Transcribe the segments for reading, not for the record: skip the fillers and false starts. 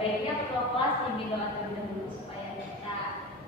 baiknya ketua kelas dibimbing doa terlebih dahulu supaya kita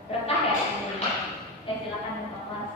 berkah ya ini. Ya silakan ketua kelas.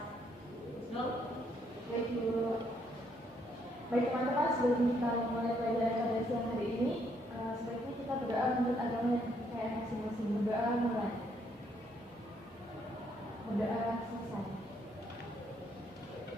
Baik Bu. Baik teman-teman, sebelum kita mulai pelajaran pada siang hari ini, sebaiknya kita berdoa menurut agama yang kayak masing-masing. Berdoa mulai. Berdoa selesai.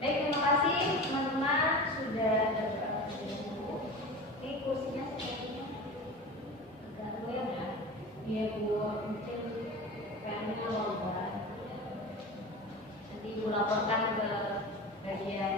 Baik, terima kasih teman-teman sudah berdoa terlebih dahulu. Ini kursinya sepertinya agak goyang ya. Iya Bu, mungkin kayaknya laporan. Nanti Ibu laporkan ke bagian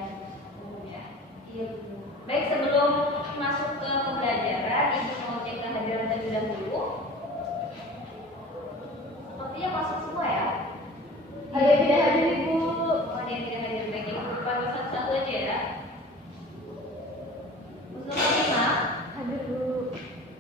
umum ya. Iya Bu. Baik, sebelum masuk ke pembelajaran, Ibu mau cek kehadiran terlebih dahulu. Sepertinya masuk semua ya. Ada yang tidak hadir Ibu. Ada yang tidak hadir, baik Ibu panggil satu-satu aja ya. Muslimah Hadir Bu.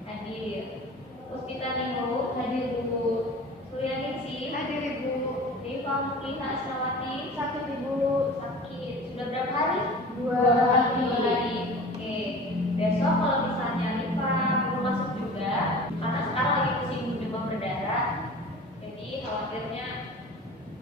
hadir. Puspita Ningrum hadir Bu. Suryaningsih Hadir Ibu. Deva Mukliha Asnawati Sakit Ibu. sakit. Sudah berapa hari? 2 hari. 2 hari. Oke. Besok kalau misalnya Nifa perlu masuk juga, karena sekarang lagi musim demam berdarah, jadi khawatirnya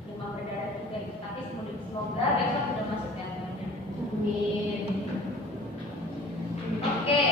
demam berdarah juga. Tapi semoga besok sudah masuk ya temannya. Amin. Oke.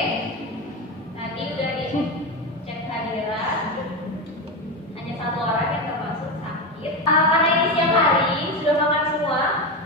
Tadi udah dicek kehadiran. Hanya satu orang yang termasuk sakit. Karena ini siang hari, sudah makan semua?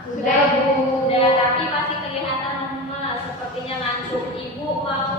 Sudah, Bu. Sudah, tapi masih kelihatan lemas, sepertinya ngantuk. Ibu mau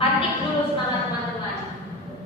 patik dulu semangat teman-teman.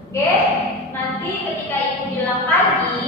Oke? Nanti ketika Ibu bilang pagi,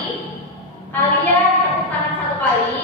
kalian tepuk tangan 1 kali.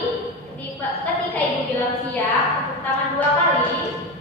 Ketika Ibu bilang siang, tepuk tangan 2 kali.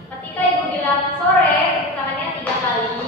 Ketika Ibu bilang sore, tepuk tangannya 3 kali.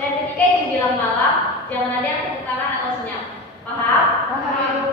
Dan ketika Ibu bilang malam, jangan ada yang tepuk tangan atau senyap. Paham? Paham Bu.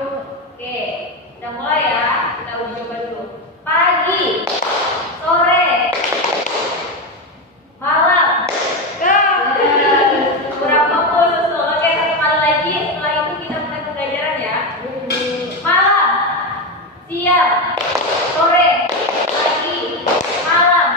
Oke, kita mulai ya. Kita uji coba dulu. Pagi, sore, malam. Go! Kurang fokus. Oke, 1 kali lagi. Setelah itu kita mulai pembelajaran ya. Malam, siang, sore, pagi, malam.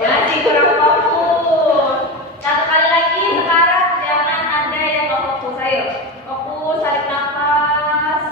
Masih kurang fokus. 1 kali lagi. Sekarang jangan ada yang nggak fokus. Ayo, fokus, tarik nafas.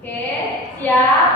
Oke, siap.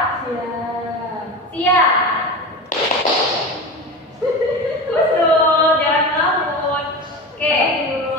Siap. Kusut, jangan ngelamun. Oke,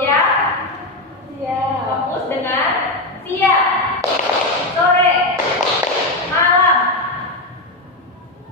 siap. Fokus dengan siap. Sore, malam,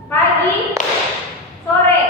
pagi, sore.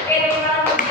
Oke, tepuk tangan dulu.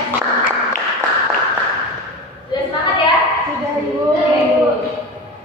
Sudah semangat ya? Sudah Ibu. Oke.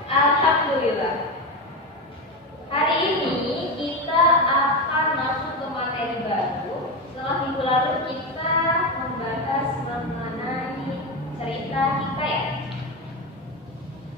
Alhamdulillah. Hari ini kita akan masuk ke materi baru. Setelah minggu lalu kita membahas mengenai cerita hikayat.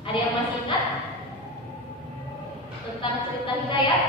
Ada yang masih ingat tentang cerita hikayat?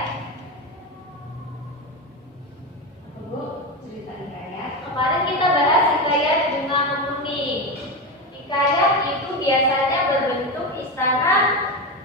Bu, cerita hikayat. Kemarin kita bahas hikayat bunga kemuning. Hikayat itu biasanya berbentuk istana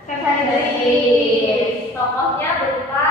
servis. Tokohnya berupa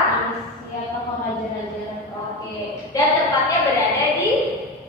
ya tokoh raja-raja. Oke. Dan tempatnya berada di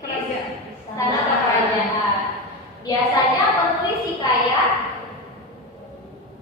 istana kerajaan. Biasanya penulis hikayat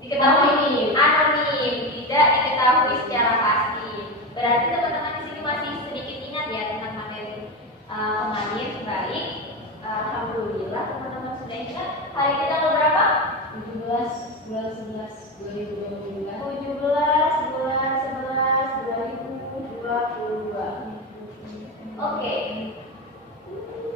diketahui anonim, tidak diketahui secara pasti. Berarti teman-teman di sini masih sedikit ingat ya tentang materi kemarin. Baik. Alhamdulillah teman-teman sudah ingat. Hari kita tanggal berapa? 17 bulan 11 2022. 17 bulan 11 2022. Oke.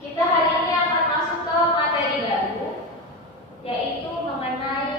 Kita hari ini akan masuk ke materi baru, yaitu mengenai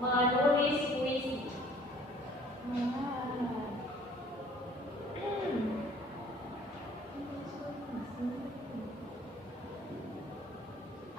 menulis puisi.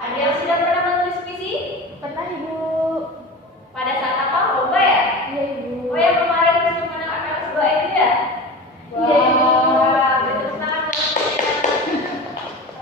Ada yang sudah pernah menulis puisi? Pernah Ibu. Pada saat apa? Lomba ya? Iya Ibu. Oh ya, kemarin cuma anak-anak sebuah itu ya? Iya Ibu. Wah, betul banget.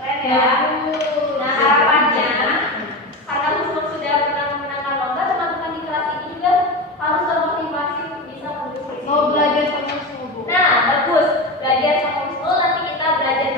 Keren ya. Nah, harapannya karena Muslim sudah pernah memenangkan lomba, teman-teman di kelas ini juga harus termotivasi untuk bisa menulis puisi. Mau belajar sama semua Bu. Nah, bagus. Belajar sama Muslim, nanti kita belajar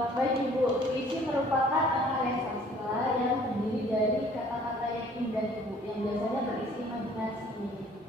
Baik Ibu, puisi merupakan karya sastra yang terdiri dari kata-kata yang indah Ibu, yang biasanya berisi imajinasi.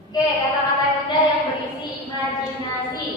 Oke, kata-kata indah yang berisi imajinasi.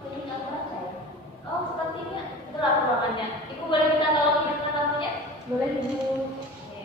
Ini nggak baca ya? Oh, sepertinya itulah ruangannya. Ibu boleh minta tolong hidupkan lampunya? Boleh Ibu. Oke.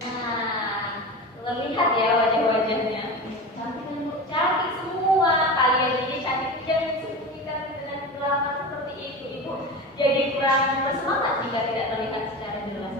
Nah, terlihat ya wajah-wajahnya. Cantik kan, Bu? Cantik semua. Kalian ini cantik, jangan sembunyikan dengan belakang seperti itu. Ibu jadi kurang bersemangat jika tidak terlihat secara jelas.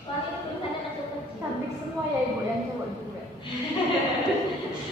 Soalnya itu tulisannya kecil-kecil. Cantik semua ya Ibu, yang cowok juga.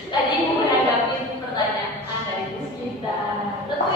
Tadi Ibu menanggapi pertanyaan dari kita. Tentu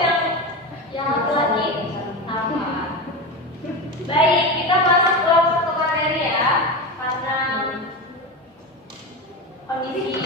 yang laki-laki apa? Baik, kita masuk langsung ke materi ya. Karena kondisinya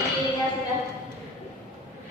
sudah.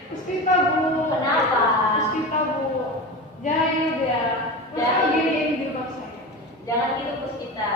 Puspita Bu. Kenapa? Puspita Bu. Jangan gitu ya. Masa Jangan. gini di rumah saya. Jangan gitu Puspita.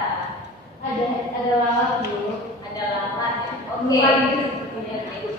Ada lalat Bu. Ada lalat ya. Oke. Bukan gitu.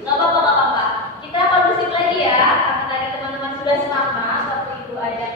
Gak apa-apa. Kita kondusif lagi ya. Karena tadi teman-teman sudah semangat waktu itu ada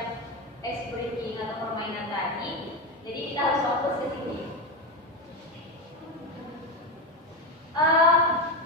ice breaking atau permainan tadi. Jadi kita harus fokus ke sini.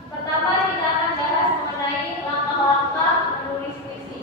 Pertama kita akan bahas mengenai langkah-langkah menulis puisi.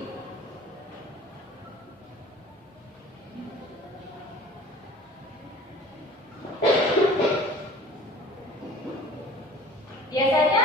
Biasanya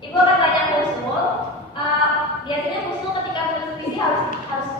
Ibu akan tanya Husnul. Biasanya Husnul ketika menulis puisi harus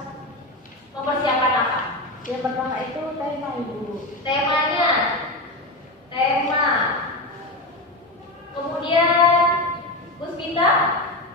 mempersiapkan apa? Yang pertama itu tema Ibu. Temanya, tema. Kemudian Puspita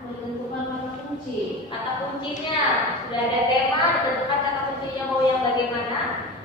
Menentukan kata kunci. kata kuncinya sudah ada tema, ditentukan kata kuncinya mau yang bagaimana.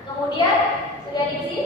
Kemudian sudah diisi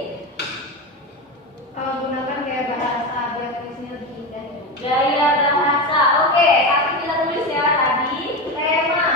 Kalau gunakan gaya bahasa biar tulisnya lebih indah. gaya bahasa. Oke, tapi kita tulis ya tadi tema.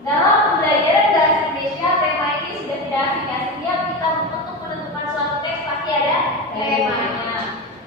Dalam pembelajaran bahasa Indonesia, tema ini sudah tidak asing ya. Setiap kita untuk menentukan suatu teks pasti ada temanya.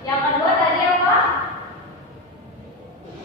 Yang kedua tadi apa?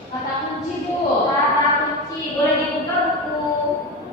Kata kunci Bu. Kata kunci. Boleh dibuka buku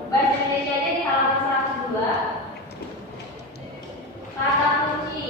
bahasa Indonesia-nya di halaman 102. Kata kunci.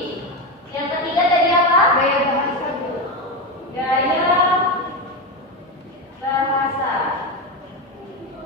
Yang ketiga tadi apa? Gaya bahasa Bu. Gaya bahasa.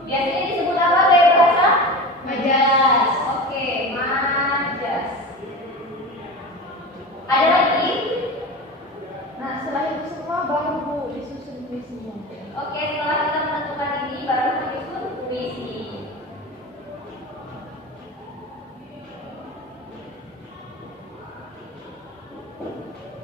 Biasanya disebut apa gaya bahasa? Majas. Oke, majas. Ada lagi? Nah setelah itu semua baru Bu disusun puisinya. Oke, setelah kita menentukan ini baru menyusun puisi.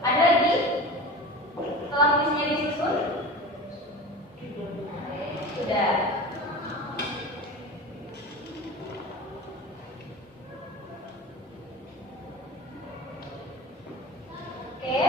Ada lagi? Setelah puisinya disusun? Sudah. Oke.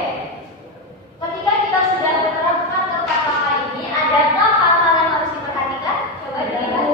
Ketika kita sudah menerapkan kata-kata ini, adakah hal-hal yang harus diperhatikan? Coba dilihat.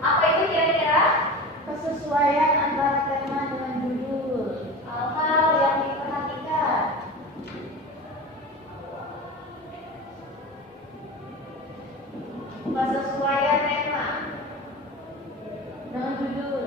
Apa itu kira-kira? Kesesuaian antara tema dengan judul. Hal-hal yang diperhatikan. Kesesuaian tema Dengan judul.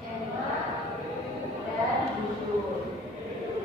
tema dan judul.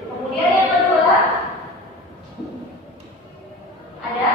Kemudian yang kedua ada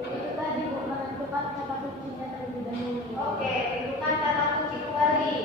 Itu tadi Bu, menentukan kata kuncinya terlebih dahulu. oke, tentukan kata kunci kembali.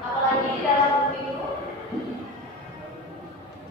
Apalagi di dalam buku itu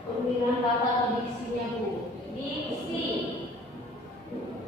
Pemilihan kata atau diksinya Bu. diksi.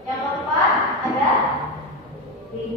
Yang keempat ada 5.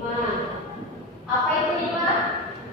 apa itu 5?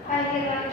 Aliran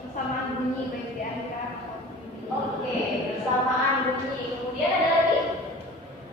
persamaan bunyi baik di akhir atau di Oke, bersamaan bunyi. Kemudian ada lagi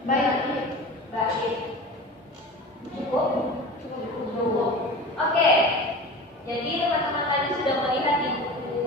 baik. bait. Cukup? Cukup. Oke. Jadi teman-teman tadi sudah melihat di buku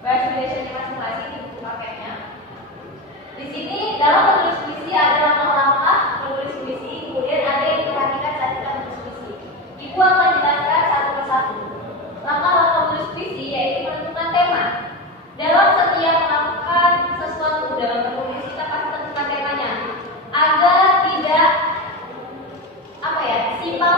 bahasa Indonesia masing-masing di buku paketnya. Di sini dalam menulis puisi ada langkah-langkah menulis puisi, kemudian ada yang diperhatikan saat kita menulis puisi. Ibu akan jelaskan satu persatu. Langkah-langkah menulis puisi yaitu menentukan tema. Dalam setiap melakukan sesuatu dalam menulis kita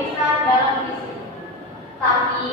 tulisan dalam puisi. Tapi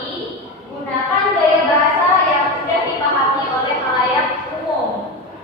gunakan gaya bahasa yang sudah dipahami oleh khalayak umum.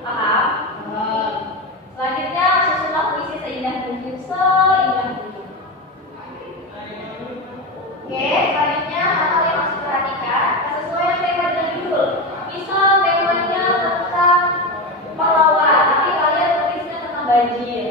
Paham? Selanjutnya susunlah puisi seindah mungkin, seindah mungkin. Oke, selanjutnya hal-hal yang harus diperhatikan sesuai tema dan judul. Misal temanya tentang pahlawan, tapi kalian tulisnya tentang banjir.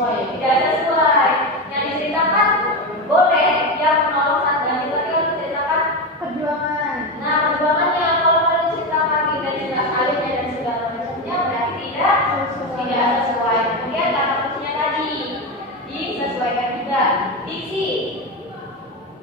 Tidak sesuai. Yang diceritakan boleh yang menolong saat banjir, tapi kalau diceritakan Perjuangan. nah perjuangannya kalau kalian diceritakan dari jelas alimnya dan segala macamnya berarti tidak sesuai. Kemudian kata kuncinya tadi disesuaikan juga. Diksi.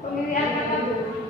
Pemilihan kata.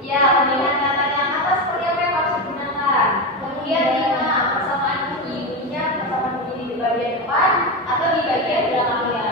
Ya, pemilihan kata yang atas seperti apa yang harus digunakan. Kemudian 5, persamaan bunyinya, persamaan bunyi di bagian depan atau di bagian belakangnya.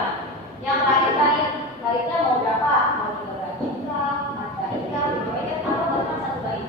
Yang baiknya mau berapa? Mau 3 bait kah? 4 bait kah? 5 bait kah? Atau bahkan 1 bait.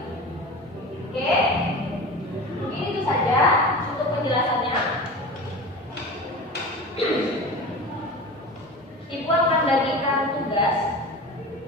Oke? Mungkin itu saja untuk penjelasannya. Ibu akan bagikan tugas.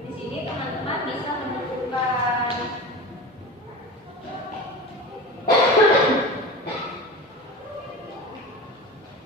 Di sini teman-teman bisa menentukan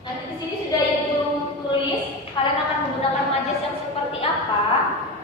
nanti di sini sudah ibu tulis kalian akan menggunakan majas yang seperti apa,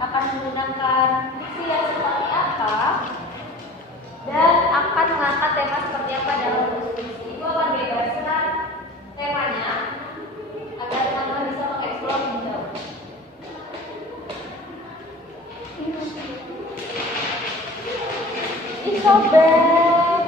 akan menggunakan diksi yang seperti apa, dan akan mengangkat tema seperti apa dalam puisi. Ibu akan bebaskan temanya agar teman-teman bisa mengeksplor lebih jauh. Disobek.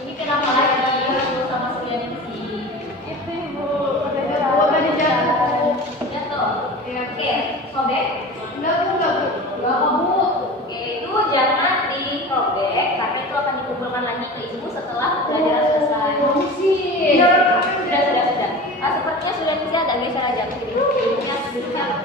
Ini kenapa lagi sama Sulianti? Itu ibu. Tadi jatuh. Jatuh. Iya. Oke, sobek. Enggak bu. Gak apa bu. Oke, itu jangan disobek karena itu akan dikumpulkan lagi ke ibu setelah pelajaran selesai. Sudah. Ah, sepertinya Sulianti agak geser aja ke sini. Ibunya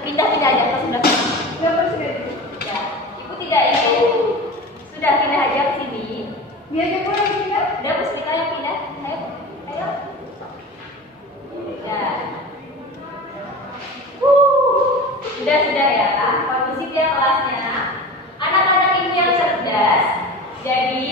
pindah aja ke sebelah sana. Enggak persen. Ya, ibu tidak ingin. Sudah pindah aja ke sini. Biar dia pulang sih kan? Udah Bu Smita yang pindah. Ayo. Ya. Sudah ya. Kondusif ya kelasnya. Anak-anak ibu yang cerdas. Jadi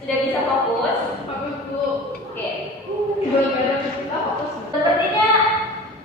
sudah bisa fokus. Bagus bu. Oke. Belum ada kita fokus. Sepertinya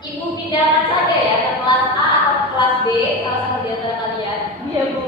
ibu pindahkan saja ya ke kelas A atau ke kelas B salah satu di antara kalian. Iya bu.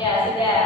Ya sudah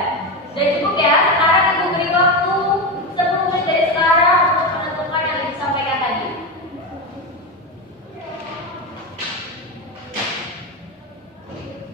cukup ya. Sekarang ibu beri waktu 10 menit dari sekarang untuk menentukan yang ibu sampaikan tadi.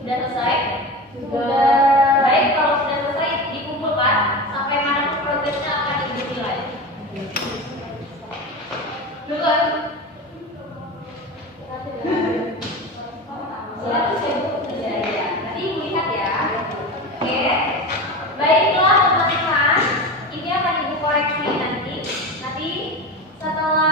Sudah selesai? Sudah. Baik, kalau sudah selesai dikumpulkan sampai mana progresnya